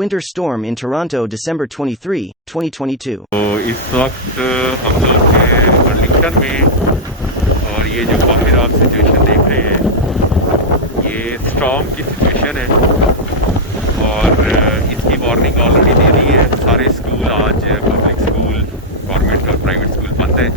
winter storm in Toronto, December 23, 2022. तो इस वक्त हम लोग हैं बर्लिंगटन में, और ये जो बाहर आप सिचुएशन देख रहे हैं ये स्टॉर्म की सिचुएशन है, और इसकी वार्निंग ऑलरेडी दे दी है। सारे स्कूल आज पब्लिक स्कूल, गवर्नमेंट और प्राइवेट स्कूल बंद हैं।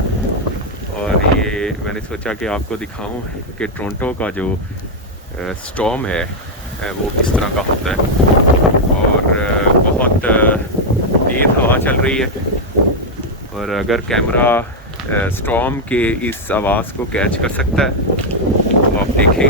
और ये मैंने सोचा कि आपको दिखाऊं कि टोरंटो का जो स्टॉर्म है वो किस तरह का होता है। और बहुत तेज़ हवा चल रही है, और अगर कैमरा स्टॉर्म के इस आवाज़ को कैच कर सकता है तो आप देखें,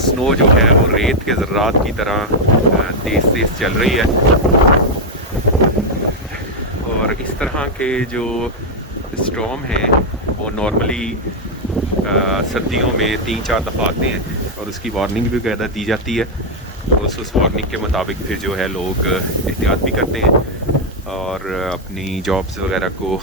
स्नो जो है वो रेत के ज़र्रात की तरह तेज़ तेज़ चल रही है। और इस तरह के जो स्टॉर्म हैं वो नॉर्मली सर्दियों में 3-4 दफ़ा आते हैं, और उसकी वार्निंग भी बाकायदा दी जाती है। तो उस वार्निंग के मुताबिक फिर जो है लोग एहतियात भी करते हैं और अपनी जॉब्स वगैरह को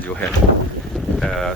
जो है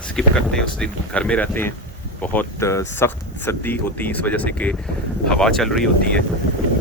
स्किप करते हैं, उस दिन घर में रहते हैं। बहुत सख्त सर्दी होती है इस वजह से कि हवा चल रही होती है।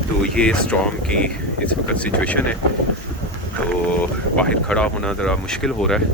तो ये स्टॉर्म की इस वक्त सिचुएशन है, तो बाहर खड़ा होना ज़रा मुश्किल हो रहा है।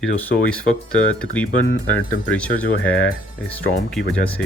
जी दोस्तों, इस वक्त तकरीबन टेम्परेचर जो है स्टॉर्म की वजह से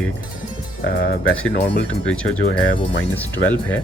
वैसे नॉर्मल टेम्परेचर जो है वो -12 है,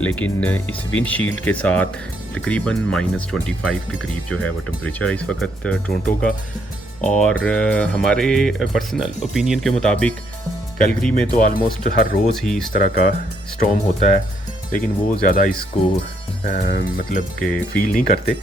लेकिन इस विंड शील्ड के साथ तकरीबन -25 के करीब जो है वो टेम्परेचर है इस वक्त टोरंटो का। और हमारे पर्सनल ओपिनियन के मुताबिक कैलगरी में तो आलमोस्ट हर रोज़ ही इस तरह का स्टॉर्म होता है, लेकिन वो ज़्यादा इसको मतलब कि फ़ील नहीं करते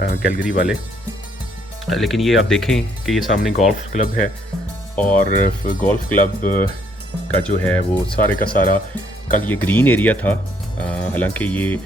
कैलगरी वाले। लेकिन ये आप देखें कि ये सामने गोल्फ़ क्लब है, और गोल्फ़ क्लब का जो है वो सारे का सारा कल ये ग्रीन एरिया था। हालांकि ये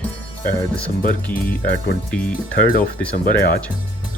दिसंबर की 23 दिसंबर है आज,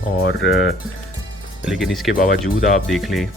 और लेकिन इसके बावजूद आप देख लें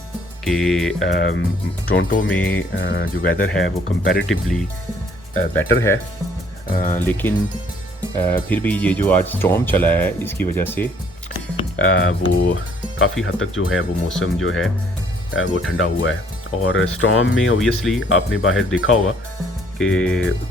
कि टोरंटो में जो वेदर है वो कंपैरेटिवली बेटर है। लेकिन फिर भी ये जो आज स्टॉर्म चला है इसकी वजह से वो काफ़ी हद तक जो है वो मौसम जो है वो ठंडा हुआ है। और स्टॉर्म में ऑब्वियसली आपने बाहर देखा होगा कि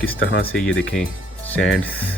किस तरह से ये देखें सैंड्स,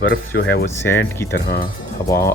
बर्फ़ जो है वो सैंड की तरह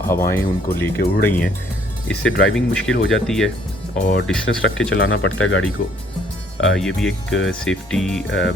हवाएं उनको लेके उड़ रही हैं। इससे ड्राइविंग मुश्किल हो जाती है और डिस्टेंस रख के चलाना पड़ता है गाड़ी को। ये भी एक सेफ्टी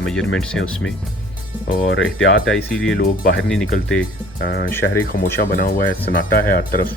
मेजरमेंट्स हैं उसमें, और एहतियात है, इसीलिए लोग बाहर नहीं निकलते। शहर खामोशा बना हुआ है, सन्नाटा है हर तरफ।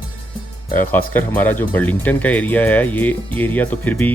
ख़ासकर हमारा जो बर्लिंगटन का एरिया है ये एरिया तो फिर भी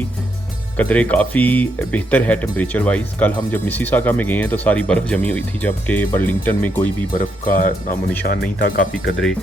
कदरे काफ़ी बेहतर है टेम्परेचर वाइज। कल हम जब मिसिसागा में गए हैं तो सारी बर्फ़ जमी हुई थी, जबकि बर्लिंगटन में कोई भी बर्फ़ का नामो निशान नहीं था। काफ़ी कदरे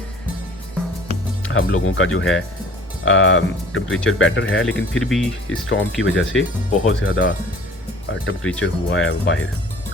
हम लोगों का जो है टेम्परेचर बेटर है, लेकिन फिर भी इस स्टॉर्म की वजह से बहुत ज़्यादा टेम्परेचर हुआ है बाहर।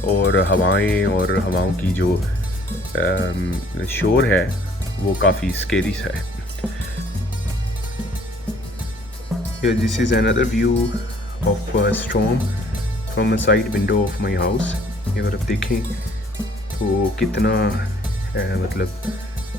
और हवाएं और हवाओं की जो शोर है वो काफ़ी स्केरी सा है। This is another view of storm from a side window of my house. अगर आप देखें तो कितना मतलब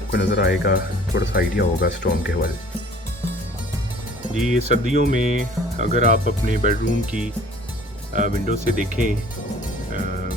आपको नज़र आएगा, थोड़ा सा आइडिया होगा स्टॉर्म के हवाले से। जी, सर्दियों में अगर आप अपने बेडरूम की विंडो से देखें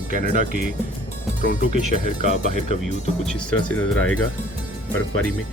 कनाडा के टोरंटो के शहर का बाहर का व्यू, तो कुछ इस तरह से नज़र आएगा बर्फ़बारी में।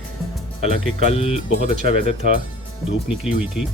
हालांकि कल बहुत अच्छा वेदर था, धूप निकली हुई थी,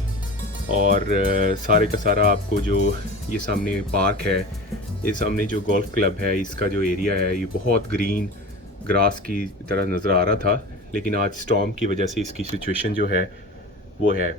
और सारे का सारा आपको जो ये सामने पार्क है, ये सामने जो गोल्फ़ क्लब है, इसका जो एरिया है ये बहुत ग्रीन ग्रास की तरह नज़र आ रहा था। लेकिन आज स्टॉर्म की वजह से इसकी सिचुएशन जो है वो है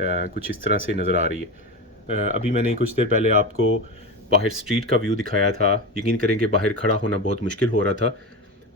कुछ इस तरह से नज़र आ रही है। अभी मैंने कुछ देर पहले आपको बाहर स्ट्रीट का व्यू दिखाया था। यकीन करें कि बाहर खड़ा होना बहुत मुश्किल हो रहा था,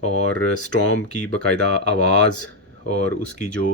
और स्टॉर्म की बाकायदा आवाज़ और उसकी जो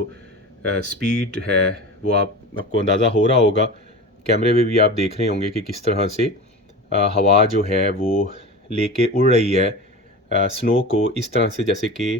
स्पीड है वो आपको अंदाज़ा हो रहा होगा। कैमरे में भी आप देख रहे होंगे कि किस तरह से हवा जो है वो लेके उड़ रही है स्नो को, इस तरह से जैसे कि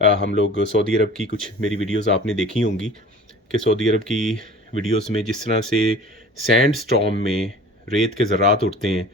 हम लोग सऊदी अरब की कुछ मेरी वीडियोस आपने देखी होंगी कि सऊदी अरब की वीडियोस में जिस तरह से सैंड स्टॉर्म में रेत के ज़रात उड़ते हैं,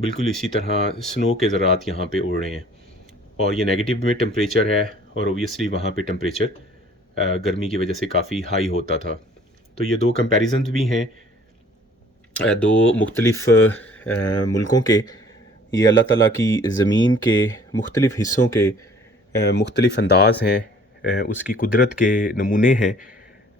बिल्कुल इसी तरह स्नो के ज़रात यहाँ पे उड़ रहे हैं और ये नेगेटिव में टेम्परेचर है और ओबियसली वहाँ पे टेम्परेचर गर्मी की वजह से काफ़ी हाई होता था। तो ये दो कंपैरिजन्स भी हैं दो मुख्तलिफ मुल्कों के। ये अल्लाह ताला की ज़मीन के मुख्तलिफ हिस्सों के मुख्तलिफ अंदाज़ हैं, उसकी कुदरत के नमूने हैं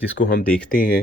जिसको हम देखते हैं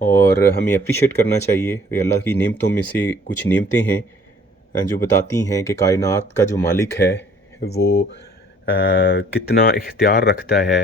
और हमें अप्रिशिएट करना चाहिए। ये अल्लाह की नेमतों में से कुछ नेमतें हैं जो बताती हैं कि कायनात का जो मालिक है वो कितना इख्तियार रखता है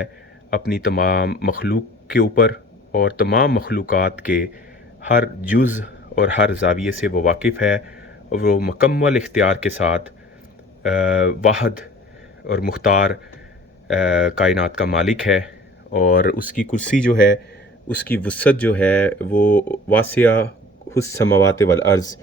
अपनी तमाम मखलूक के ऊपर और तमाम मखलूक़ात के हर जुज़ और हर ज़ाविये से वो वाकिफ़ है और वो मुकम्मल इख्तियार के साथ वाहद और मुख्तार कायनात का मालिक है और उसकी कुर्सी जो है उसकी वुसअत जो है वो वासिया हुस समावात वल अर्ज़,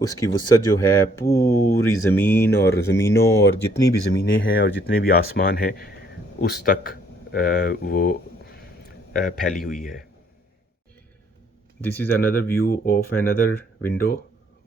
उसकी वुसअत जो है पूरी ज़मीन और ज़मीनों और जितनी भी ज़मीनें हैं और जितने भी आसमान हैं उस तक वो फैली हुई है। This is another view of another window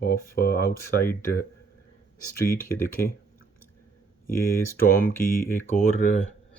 of outside street. ये देखें, ये स्टॉर्म की एक और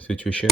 सिचुएशन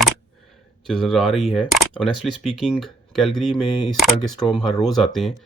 जो नज़र आ रही है। ऑनेस्टली स्पीकिंग कैलगरी में इस तरह के स्टॉर्म हर रोज़ आते हैं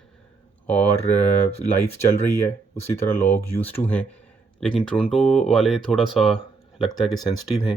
और लाइफ चल रही है, उसी तरह लोग यूज़ टू हैं। लेकिन टोरंटो वाले थोड़ा सा लगता है कि सेंसिटिव हैं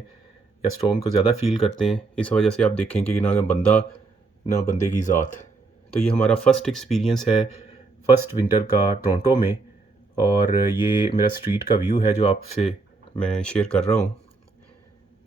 या स्टॉर्म को ज़्यादा फील करते हैं। इस वजह से आप देखेंगे कि ना बंदा ना बंदे की ज़ात। तो ये हमारा फ़र्स्ट एक्सपीरियंस है फ़र्स्ट विंटर का टोरंटो में और ये मेरा स्ट्रीट का व्यू है जो आपसे मैं शेयर कर रहा हूँ।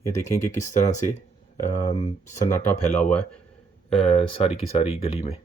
ये देखें कि किस तरह से सन्नाटा फैला हुआ है सारी की सारी गली में।